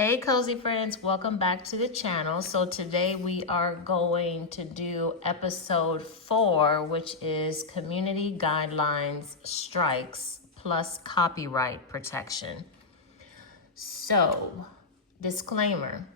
Hey cozy friends, welcome back to the channel. So today we are going to do episode 4, which is community guidelines, strikes, plus copyright protection. So, disclaimer,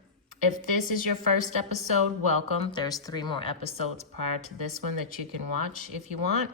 if this is your first episode, welcome. There's 3 more episodes prior to this one that you can watch if you want.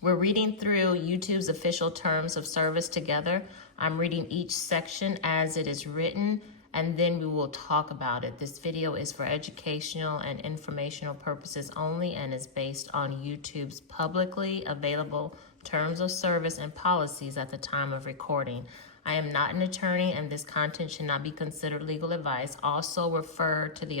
We're reading through YouTube's official terms of service together. I'm reading each section as it is written, and then we will talk about it. This video is for educational and informational purposes only and is based on YouTube's publicly available terms of service and policies at the time of recording. I am not an attorney, and this content should not be considered legal advice. Also refer to the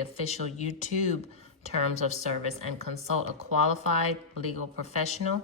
official YouTube terms of service and consult a qualified legal professional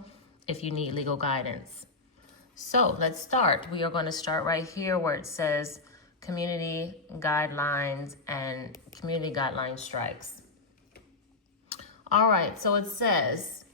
if you need legal guidance. So let's start. We are going to start right here where it says community guidelines and community guideline strikes. All right, so it says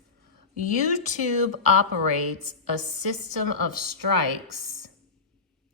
YouTube operates a system of strikes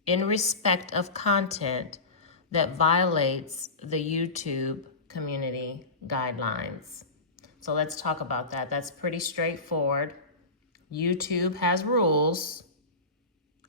in respect of content that violates the YouTube community guidelines. So let's talk about that. That's pretty straightforward. YouTube has rules,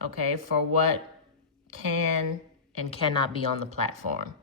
okay, for what can and cannot be on the platform.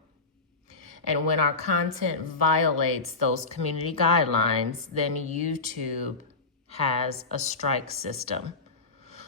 And when our content violates those community guidelines, then YouTube has a strike system.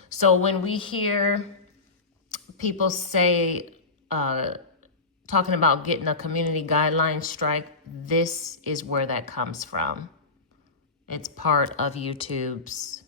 So when we hear people say, talking about getting a community guideline strike, this is where that comes from. It's part of YouTube's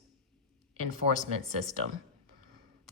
enforcement system.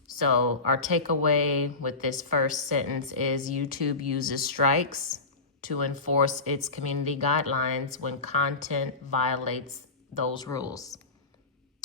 So our takeaway with this first sentence is YouTube uses strikes to enforce its community guidelines when content violates those rules.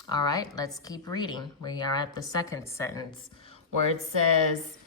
All right, let's keep reading. We are at the second sentence where it says,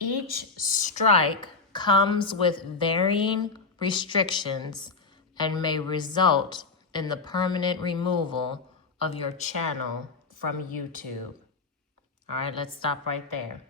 each strike comes with varying restrictions and may result in the permanent removal of your channel from YouTube. All right, let's stop right there.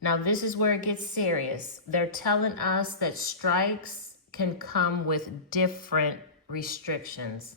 Now, this is where it gets serious. They're telling us that strikes can come with different restrictions.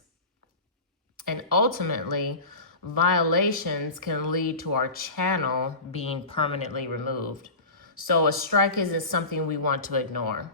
And ultimately, violations can lead to our channel being permanently removed. So a strike isn't something we want to ignore.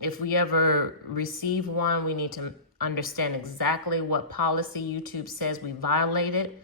If we ever receive one, we need to understand exactly what policy YouTube says we violated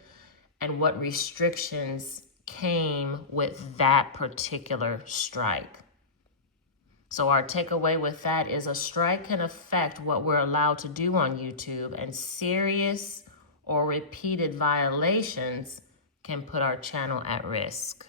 and what restrictions came with that particular strike. So our takeaway with that is a strike can affect what we're allowed to do on YouTube, and serious or repeated violations can put our channel at risk.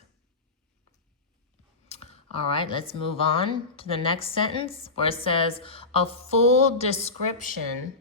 All right, let's move on to the next sentence where it says, a full description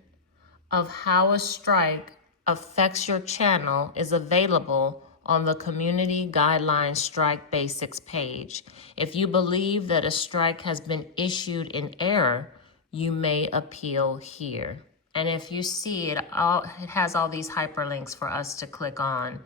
of how a strike affects your channel is available on the Community Guidelines Strike Basics page. If you believe that a strike has been issued in error, you may appeal here. And if you see it, it has all these hyperlinks for us to click on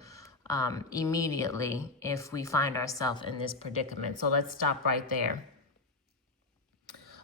immediately if we find ourselves in this predicament. So let's stop right there.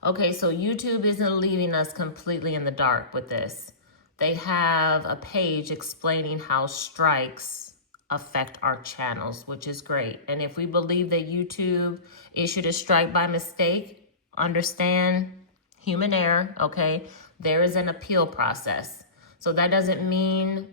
Okay, so YouTube isn't leaving us completely in the dark with this. They have a page explaining how strikes affect our channels, which is great. And if we believe that YouTube issued a strike by mistake, understand human error, okay? There is an appeal process. So that doesn't mean,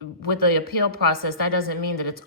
with the appeal process, that doesn't mean that it's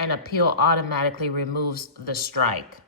an appeal automatically removes the strike.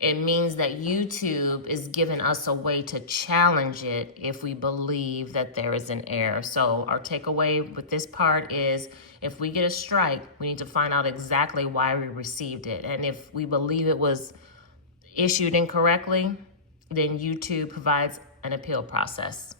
It means that YouTube is giving us a way to challenge it if we believe that there is an error. So our takeaway with this part is, if we get a strike, we need to find out exactly why we received it. And if we believe it was issued incorrectly, then YouTube provides an appeal process.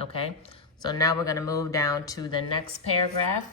Okay, so now we're going to move down to the next paragraph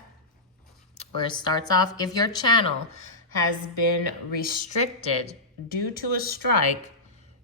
where it starts off, if your channel has been restricted due to a strike,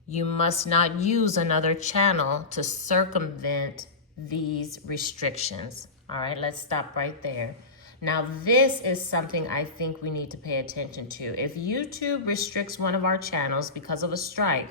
you must not use another channel to circumvent these restrictions. All right, let's stop right there. Now, this is something I think we need to pay attention to. If YouTube restricts one of our channels because of a strike,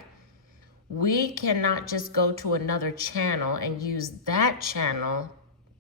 we cannot just go to another channel and use that channel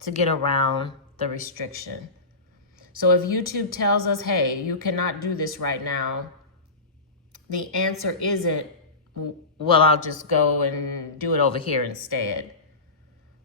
to get around the restriction. So if YouTube tells us, hey, you cannot do this right now, the answer isn't, well, I'll just go and do it over here instead.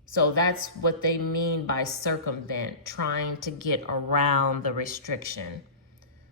So that's what they mean by circumvent, trying to get around the restriction.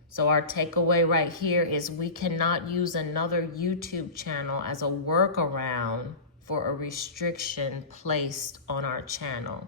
So our takeaway right here is we cannot use another YouTube channel as a workaround for a restriction placed on our channel.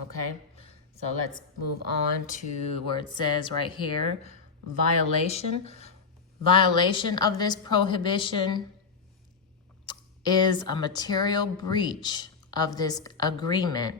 Okay, so let's move on to where it says right here, violation. Violation of this prohibition is a material breach of this agreement,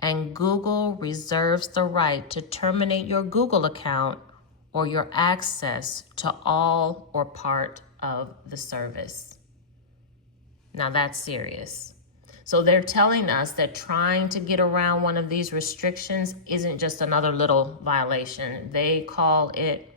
and Google reserves the right to terminate your Google account or your access to all or part of the service. Now that's serious. So they're telling us that trying to get around one of these restrictions isn't just another little violation. They call it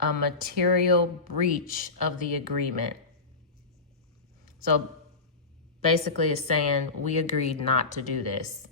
a material breach of the agreement. So basically it's saying we agreed not to do this.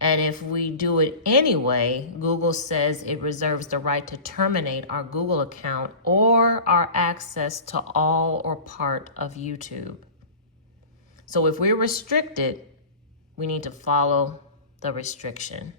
And if we do it anyway, Google says it reserves the right to terminate our Google account or our access to all or part of YouTube. So if we're restricted, we need to follow the restriction.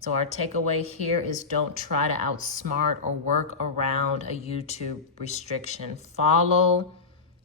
So our takeaway here is don't try to outsmart or work around a YouTube restriction. Follow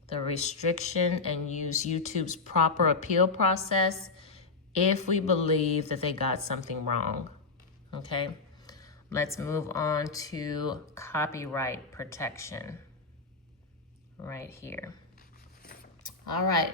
the restriction and use YouTube's proper appeal process if we believe that they got something wrong. Okay, let's move on to copyright protection right here. All right,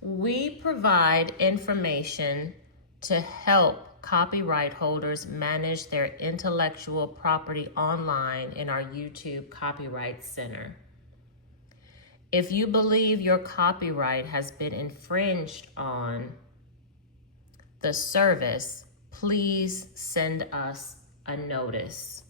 we provide information to help copyright holders manage their intellectual property online in our YouTube Copyright Center. If you believe your copyright has been infringed on the service, please send us a notice.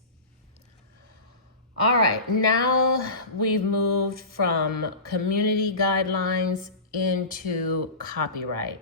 All right, now we've moved from community guidelines into copyright.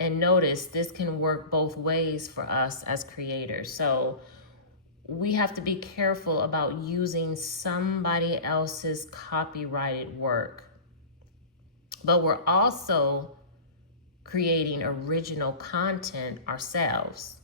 And notice this can work both ways for us as creators. So we have to be careful about using somebody else's copyrighted work. But we're also creating original content ourselves.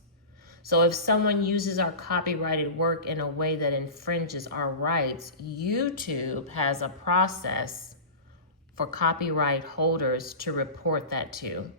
So if someone uses our copyrighted work in a way that infringes our rights, YouTube has a process for copyright holders to report that to.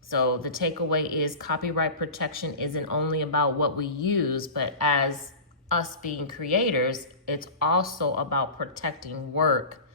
So the takeaway is copyright protection isn't only about what we use, but as us being creators, it's also about protecting work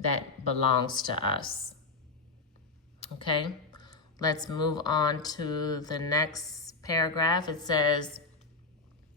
that belongs to us. Okay, let's move on to the next paragraph. It says,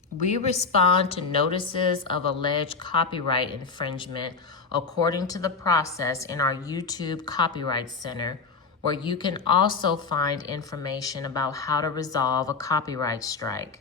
we respond to notices of alleged copyright infringement according to the process in our YouTube Copyright Center, where you can also find information about how to resolve a copyright strike.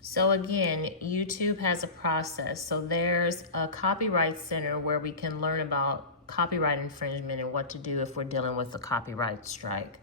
So again, YouTube has a process. So there's a copyright center where we can learn about copyright infringement and what to do if we're dealing with a copyright strike.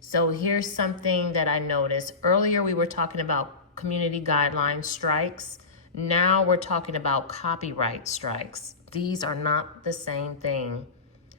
So here's something that I noticed. Earlier we were talking about community guideline strikes. Now we're talking about copyright strikes. These are not the same thing.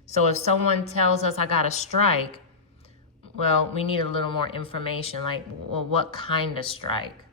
So if someone tells us I got a strike, well, we need a little more information, like, well, what kind of strike?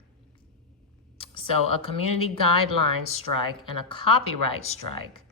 So a community guideline strike and a copyright strike,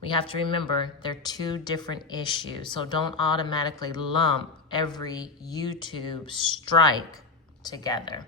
we have to remember they're two different issues. So don't automatically lump every YouTube strike together.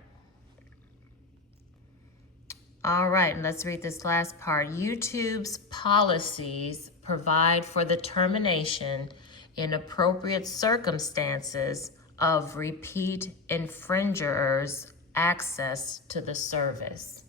All right, let's read this last part. YouTube's policies provide for the termination in appropriate circumstances of repeat infringers' access to the service.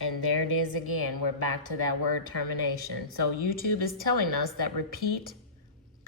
And there it is again, we're back to that word termination. So YouTube is telling us that repeat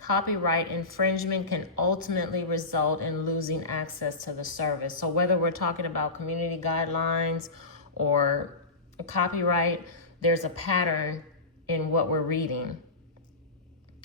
copyright infringement can ultimately result in losing access to the service. So whether we're talking about community guidelines or copyright, there's a pattern in what we're reading.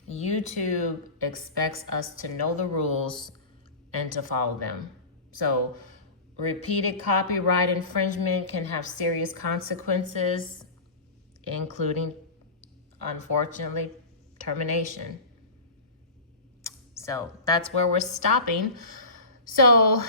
YouTube expects us to know the rules and to follow them. So repeated copyright infringement can have serious consequences, including, unfortunately, termination. So that's where we're stopping. So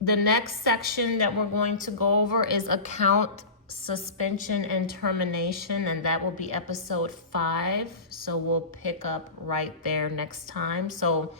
the next section that we're going to go over is account suspension and termination, and that will be episode 5. So we'll pick up right there next time. So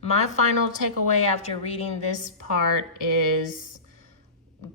my final takeaway after reading this part is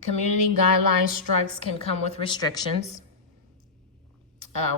community guideline strikes can come with restrictions.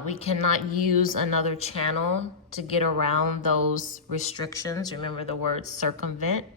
We cannot use another channel to get around those restrictions. Remember the word circumvent.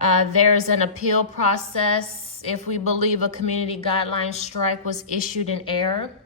There's an appeal process if we believe a community guideline strike was issued in error.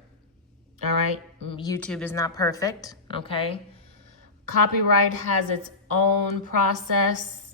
All right, YouTube is not perfect, okay? Copyright has its own process,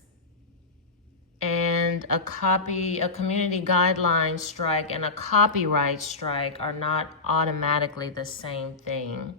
and a community guideline strike and a copyright strike are not automatically the same thing.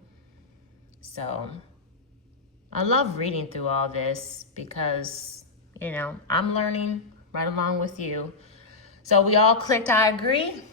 So I love reading through all this because, you know, I'm learning right along with you. So we all clicked I agree.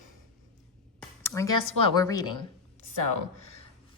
And guess what? We're reading. So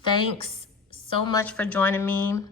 thanks so much for joining me.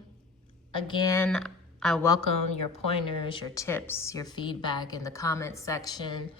Again, I welcome your pointers, your tips, your feedback in the comment section.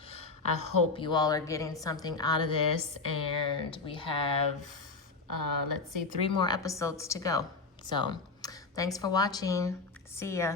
I hope you all are getting something out of this. And we have, 3 more episodes to go. So thanks for watching. See ya.